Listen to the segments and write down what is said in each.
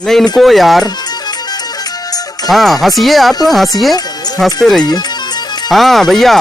नहीं इनको यार। हाँ हंसिए, आप हंसिए, हंसते रहिए। हाँ भैया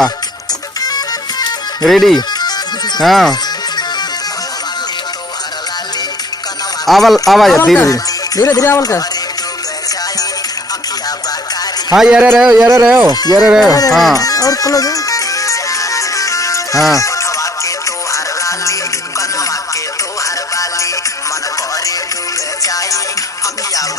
रेडी। हाँ आवल आवाज धीरे धीरे धीरे धीरे आवल का। हाँ यार रहे हो। हाँ और क्लोज। हाँ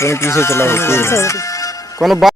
ट्रेन पीछे चला कोनो बात।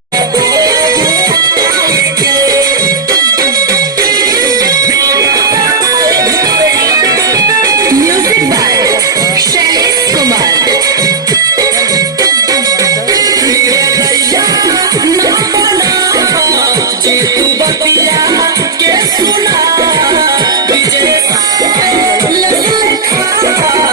Music by Shailesh Kumar.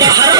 बाहर